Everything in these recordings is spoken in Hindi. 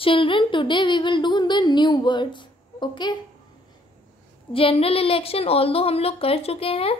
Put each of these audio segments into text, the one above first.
Children, today we will do the new words. Okay. General election although हम लोग कर चुके हैं.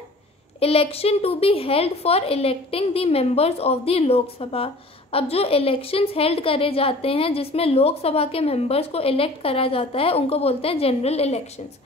Election to be held for electing the members of the Lok Sabha. अब जो इलेक्शंस हेल्ड करे जाते हैं जिसमें लोकसभा के मेंबर्स को इलेक्ट करा जाता है उनको बोलते हैं general elections.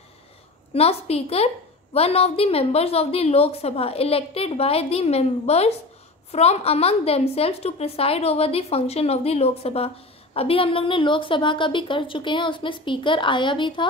Now speaker, one of the members of the Lok Sabha elected by the members from among themselves to preside over the function of the Lok Sabha. अभी हम लोग ने लोकसभा का भी कर चुके हैं, उसमें स्पीकर आया भी था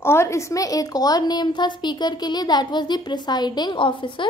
और इसमें एक और नेम था स्पीकर के लिए, that was the presiding officer.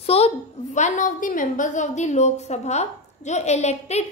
So one of the members of the Lok Sabha, जो elected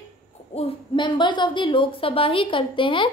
members of the Lok Sabha ही करते हैं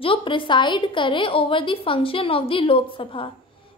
जो प्रिसाइड करे over the function of the Lok Sabha.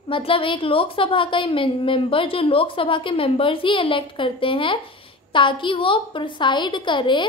मतलब एक लोकसभा का ही मेंबर, जो लोकसभा के मेंबर्स ही इलेक्ट करते हैं ताकि वो प्रिसाइड करे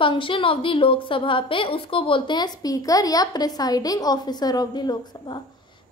फंक्शन ऑफ द लोकसभा पे, उसको बोलते हैं स्पीकर या presiding officer of the Lok Sabha.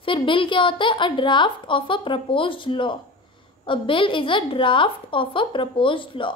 फिर बिल क्या होता है? A draft of a proposed law. A bill is a draft of a proposed law.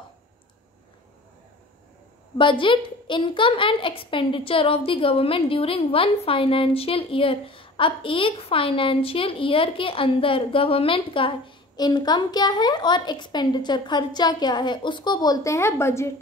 Budget, income and expenditure of the government during one financial year. अब एक फाइनेंशियल ईयर के अंदर गवर्नमेंट का इनकम क्या है और एक्सपेंडिचर खर्चा क्या है उसको बोलते हैं budget.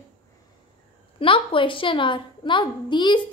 Now question are, now these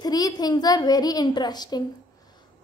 three things are very interesting.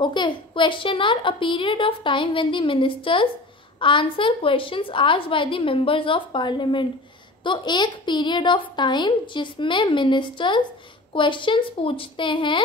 Okay, question are a period of time when the ministers answer questions asked by the members of parliament. तो एक period of time जिसमें ministers questions पूछते हैं,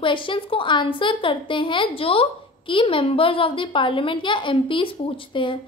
questions को answer करते हैं जो कि members of the parliament या MPs पूछते हैं.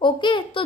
Okay, तो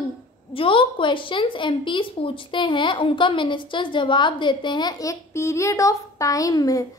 जो क्वेश्चंस एमपीज पूछते हैं उनका मिनिस्टर्स जवाब देते हैं एक पीरियड ऑफ टाइम में.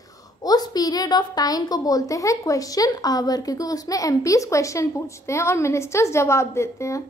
उस पीरियड ऑफ टाइम को बोलते हैं क्वेश्चन आवर, क्योंकि उसमें एमपीज क्वेश्चन पूछते हैं और मिनिस्टर्स जवाब देते हैं.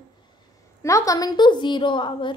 Now coming to 0 hour,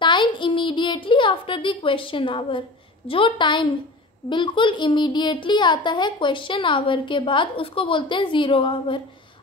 time immediately after the question hour. जो टाइम बिल्कुल इमीडिएटली आता है क्वेश्चन आवर के बाद उसको बोलते हैं 0 आवर.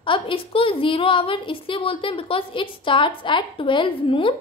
अब इसको 0 आवर इसलिए बोलते हैं because it starts at 12 noon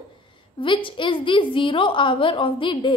which is the 0 hour of the day.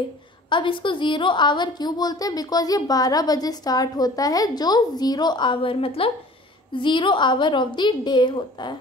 अब इसको 0 आवर क्यों बोलते हैं? बिकॉज ये 12 बजे स्टार्ट होता है, जो 0 आवर मतलब 0 आवर ऑफ द डे होता है.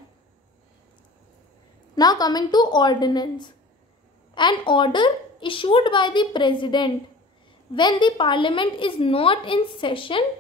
Now coming to ordinance. An order issued by the president when the parliament is not in session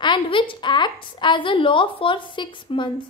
and which acts as a law for 6 months.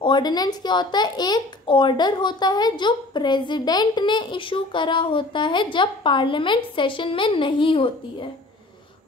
Ordinance क्या होता है? एक ऑर्डर होता है जो प्रेसिडेंट ने इशू करा होता है जब पार्लियामेंट सेशन में नहीं होती है.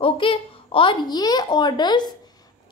ओके, और ये ऑर्डर्स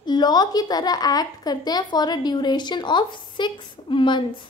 लॉ की तरह एक्ट करते हैं for a duration of 6 months.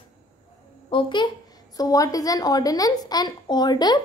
Okay, so what is an ordinance? An order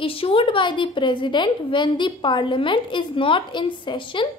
issued by the president when the parliament is not in session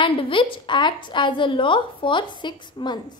and which acts as a law for 6 months.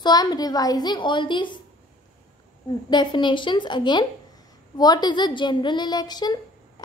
So I am revising all these definitions again. What is a general election?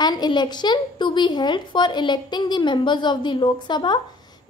An election to be held for electing the members of the Lok Sabha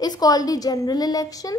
is called the general election.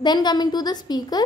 Then coming to the speaker,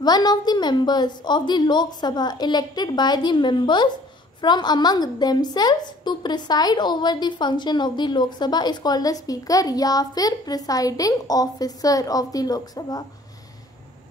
one of the members of the Lok Sabha elected by the members from among themselves to preside over the function of the Lok Sabha is called the speaker या फिर presiding officer of the Lok Sabha.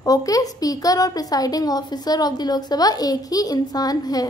Okay, speaker और presiding officer of the Lok Sabha एक ही इंसान है.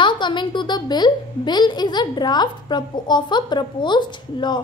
Now coming to the bill. Bill is a draft of a proposed law.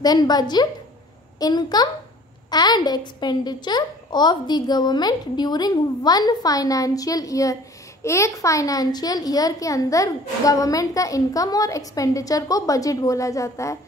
Then budget, income and expenditure of the government during one financial year. एक फाइनेंशियल ईयर के अंदर गवर्नमेंट का इनकम और एक्सपेंडिचर को बजट बोला जाता है.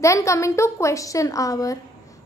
Then coming to question hour,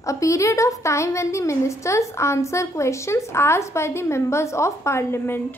a period of time when the ministers answer questions asked by the members of parliament.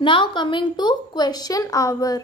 Now coming to question hour,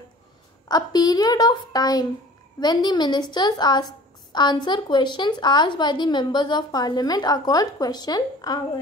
a period of time when the ministers answer questions asked by the members of parliament are called question hour.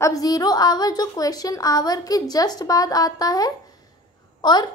अब 0 आवर जो क्वेश्चन आवर के जस्ट बाद आता है और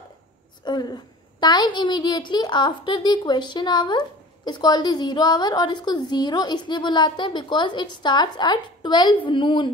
time immediately after the question hour is called the 0 hour. और इसको 0 इसलिए बुलाते हैं because it starts at 12 noon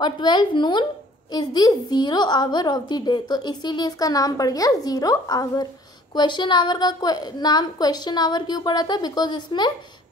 और 12 noon is the 0 hour of the day, तो इसीलिए इसका नाम पड़ गया 0 आवर। क्वेश्चन आवर का नाम क्वेश्चन आवर क्यों पड़ा था? बिकॉज इसमें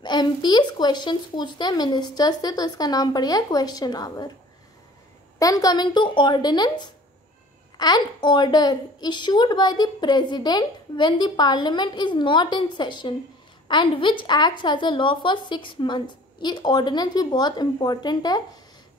एमपीज क्वेश्चंस पूछते हैं मिनिस्टर्स से, तो इसका नाम पड़ गया question hour. Then coming to ordinance, an order issued by the president when the parliament is not in session and which acts as a law for 6 months। ये ऑर्डिनेंस भी बहुत इंपॉर्टेंट है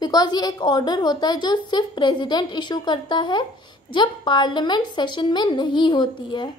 बिकॉज ये एक ऑर्डर होता है जो सिर्फ प्रेसिडेंट इशू करता है जब पार्लियामेंट सेशन में नहीं होती है,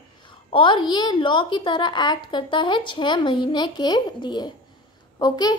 और ये लॉ की तरह एक्ट करता है 6 महीने के लिए। Okay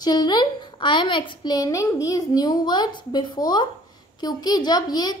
children, I am explaining these new words before, क्योंकि जब ये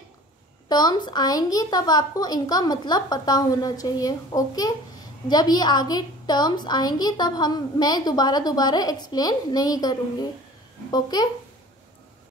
टर्म्स आएंगी तब आपको इनका मतलब पता होना चाहिए। ओके जब ये आगे टर्म्स आएंगी तब मैं दोबारा एक्सप्लेन नहीं करूँगी। ओके